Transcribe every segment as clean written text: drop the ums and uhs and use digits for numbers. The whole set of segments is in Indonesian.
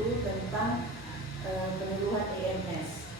yaitu tentang penyuluhan IMS.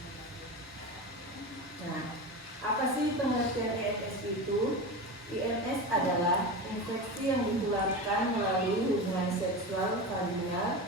Nah, apa sih pengertian IMS itu? IMS adalah infeksi yang ditularkan melalui hubungan seksual vaginal,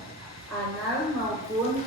anal maupun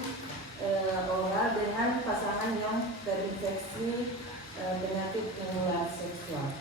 oral dengan pasangan yang terinfeksi penyakit menular seksual.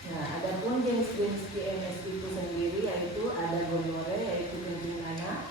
Nah, adapun jenis-jenis IMS itu sendiri yaitu ada gonore yaitu kencing nanah,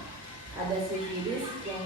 ada sifilis yang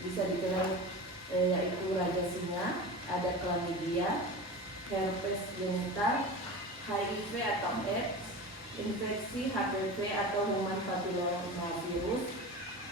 bisa dikenal yaitu raja singa, ada chlamydia, herpes genital, HIV atau AIDS, infeksi HPV atau human papillomavirus,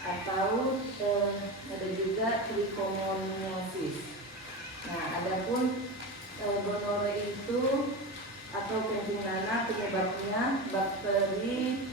atau ada juga trichomoniasis. Nah, adapun gonore itu atau kencing nanah penyebabnya bakteri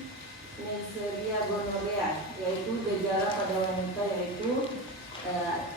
Neisseria gonorrhea, yaitu gejala pada wanita yaitu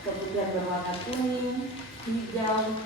keputihan berwarna kuning, hijau,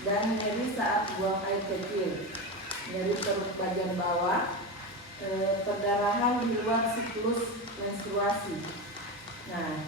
dan nyeri saat buang air kecil, nyeri perut bagian bawah, perdarahan di luar siklus menstruasi. Nah,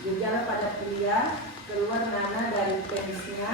gejala pada pria keluar nanah dari penisnya,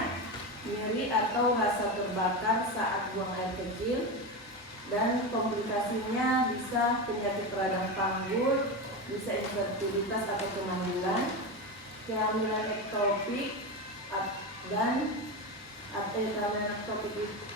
nyeri atau rasa terbakar saat buang air kecil, dan komplikasinya bisa penyakit radang panggul, bisa infertilitas atau kehamilan, kehamilan ektopik, dan kehamilan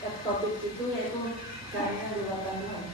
ektopik itu yaitu kehamilan di luar kandungan.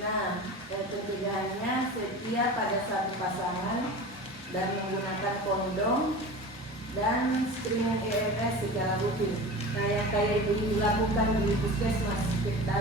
Nah, pencegahannya setia pada satu pasangan dan menggunakan kondom dan screening IMS secara rutin. Nah, yang kayak dilakukan di puskesmas kita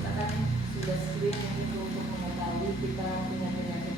kan sudah screening itu untuk mengetahui kita punya penyakit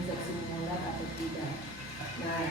infeksi menular atau tidak. Nah,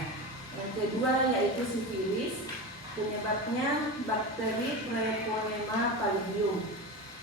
yang kedua yaitu sifilis, penyebabnya bakteri Treponema pallidum.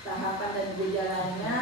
Tahapan dan gejalanya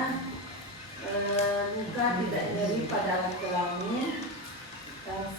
muka tidak nyeri pada alat kelamin,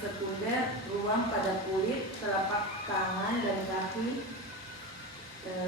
sekunder ruam pada kulit, telapak tangan dan kaki,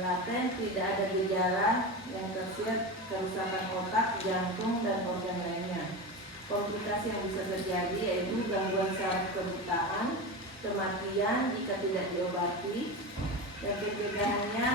laten tidak ada gejala, yang tersier kerusakan otak, jantung, dan organ lainnya. Komplikasi yang bisa terjadi yaitu gangguan saraf kebutaan, kematian jika tidak diobati, dan pencegahannya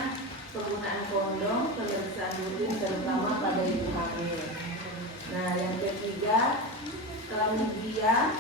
penggunaan kondom, pemeriksaan rutin terutama pada ibu hamil. Nah, yang ketiga chlamydia,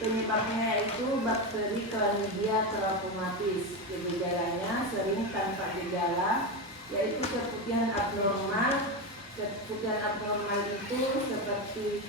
penyebabnya yaitu bakteri Chlamydia trachomatis. Gejalanya sering tanpa gejala, yaitu keputihan abnormal. Keputihan abnormal itu seperti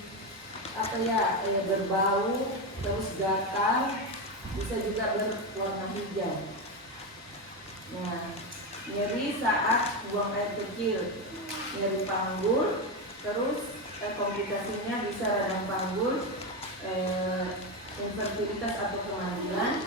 berbau, terus gatal, bisa juga berwarna hijau. Nah, nyeri saat buang air kecil, nyeri panggul, terus komplikasinya bisa radang panggul, infertilitas atau kehamilan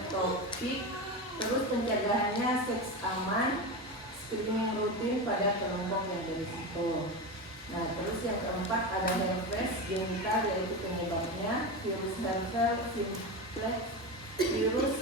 ektopik, terus pencegahannya seks aman, screening rutin pada kelompok yang berisiko. Nah, terus yang keempat ada herpes genital, yaitu penyebabnya virus herpes simplex virus,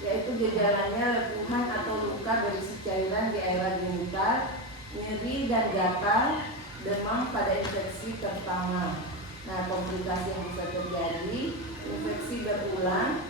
yaitu gejalanya lepuhan atau luka berisi cairan di area genital, nyeri dan gatal, demam pada infeksi pertama. Nah, komplikasi yang bisa terjadi, infeksi berulang,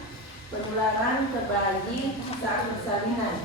penularan ke bayi saat persalinan.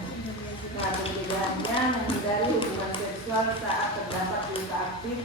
Nah, pencegahannya menghindari hubungan seksual saat terdapat luka aktif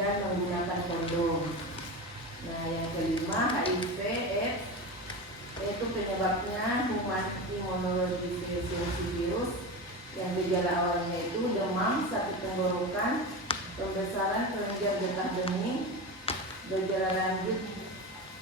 dan menggunakan kondom. Nah, yang kelima HIV AIDS, yaitu penyebabnya human immunodeficiency virus, yang gejala awalnya itu demam, sakit tenggorokan, pembesaran kelenjar getah bening, gejala lanjut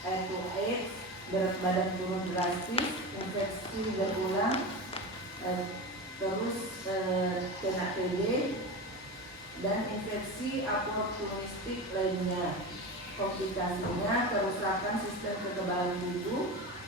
yaitu AIDS, berat badan turun drastis, infeksi berulang, terus kena TB, dan infeksi oportunistik lainnya. Komplikasinya kerusakan sistem kekebalan tubuh.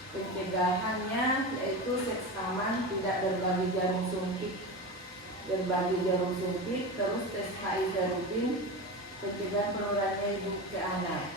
Pencegahannya yaitu seks aman, tidak berbagi jarum suntik, terus tes HIV rutin, pencegahan penularannya ibu ke anak.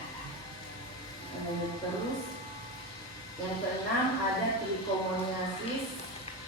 Terus yang keenam ada trichomoniasis,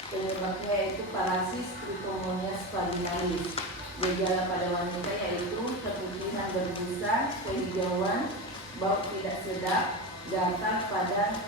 penyebabnya yaitu parasis Trichomoniasis vaginalis. Gejala pada wanita yaitu keputihan berbusa, kehijauan, bau tidak sedap, gatal pada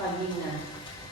vagina.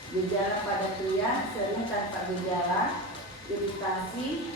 Gejala pada pria sering tanpa gejala, iritasi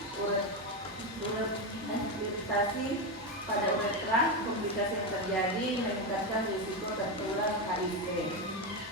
pada uretra, komplikasi yang terjadi meningkatkan risiko tertular HIV.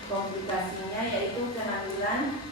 Komplikasinya yaitu kehamilan,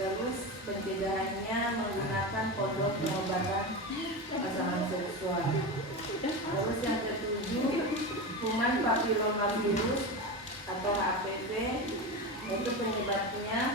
terus pencegahannya menggunakan kondom pengobatan pasangan seksual. Terus yang ketujuh, kuman papillomavirus atau HPV, itu penyebabnya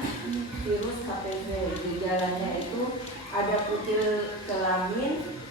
virus HPV. Gejalanya itu ada kutil kelamin,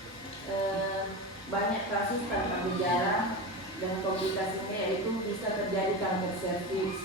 banyak kasus tanpa gejala, dan komplikasinya yaitu bisa terjadi kanker serviks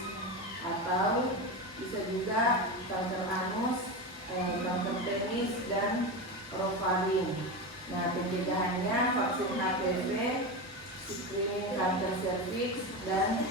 atau bisa juga kanker anus, kanker penis, dan orofaring. Nah, pencegahannya vaksin HPV, screening kanker serviks, dan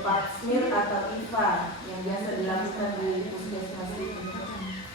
pap smear atau IVA yang biasa dilakukan di puskesmas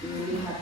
dilihat.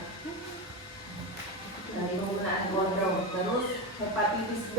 Penggunaan kondom. Terus hepatitis B.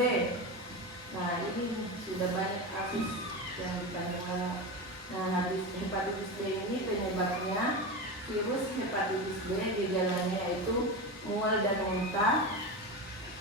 Nah, ini sudah banyak kasus yang ditangani. Nah, hepatitis B ini penyebabnya virus hepatitis B. Gejalanya yaitu mual dan muntah,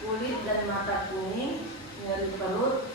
kulit dan mata kuning, nyeri perut.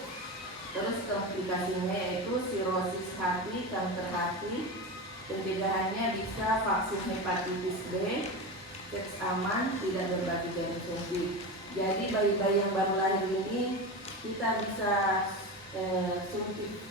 Terus komplikasinya yaitu sirosis hati, kanker hati. Pencegahannya bisa vaksin hepatitis B, seks aman, tidak berbagi jarum suntik. Jadi bayi-bayi yang baru lahir ini kita bisa suntik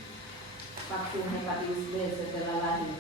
vaksin hepatitis B setelah lahir.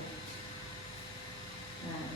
Nah,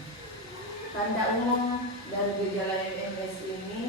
tanda umum dari gejala MS ini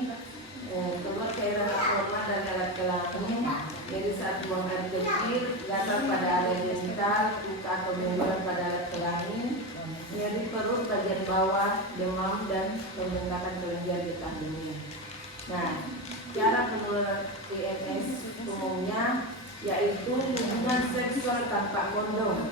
keluar cairan abnormal dari alat kelamin, jadi saat buang air kecil, gatal pada area genital, luka atau benjolan pada alat kelamin, nyeri perut bagian bawah, demam, dan pembengkakan kelenjar getah bening. Nah, cara penularan IMS umumnya yaitu hubungan seksual tanpa kondom,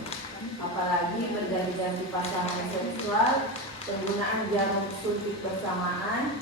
apalagi berganti-ganti pasangan seksual, penggunaan jarum suntik bersamaan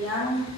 yang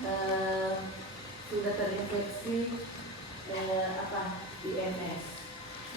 sudah terinfeksi IMS.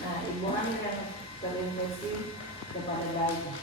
Nah, ibu hamil yang terinfeksi kepada bayi.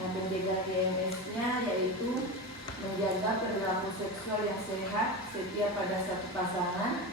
Nah, pencegahan IMS-nya yaitu menjaga perilaku seksual yang sehat setia pada satu pasangan,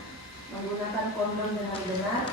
menggunakan kondom dengan benar,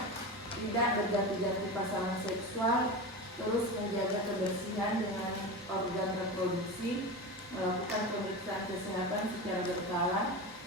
tidak berganti-ganti pasangan seksual, terus menjaga kebersihan dengan organ reproduksi, melakukan pemeriksaan kesehatan secara berkala,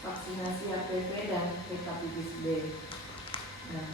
vaksinasi HPV dan hepatitis B. Nah,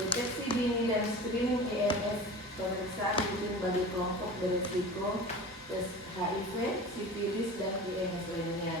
deteksi dini dan screening IMS, pemeriksaan rutin bagi kelompok berisiko HIV, sifilis, dan IMS lainnya.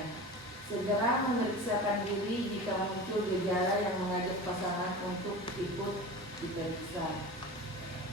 Segera memeriksakan diri jika muncul gejala yang mengajak pasangan untuk ikut diperiksa.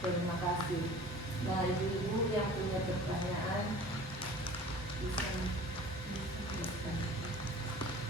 Terima kasih. Nah, ibu-ibu yang punya pertanyaan bisa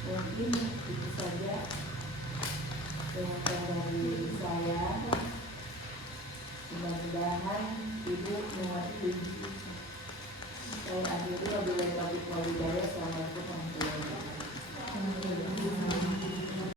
mungkin itu saja penyampaian dari saya. Mudah-mudahan ibu mengerti. Saya akhiri wabillahi taufiq wal hidayah.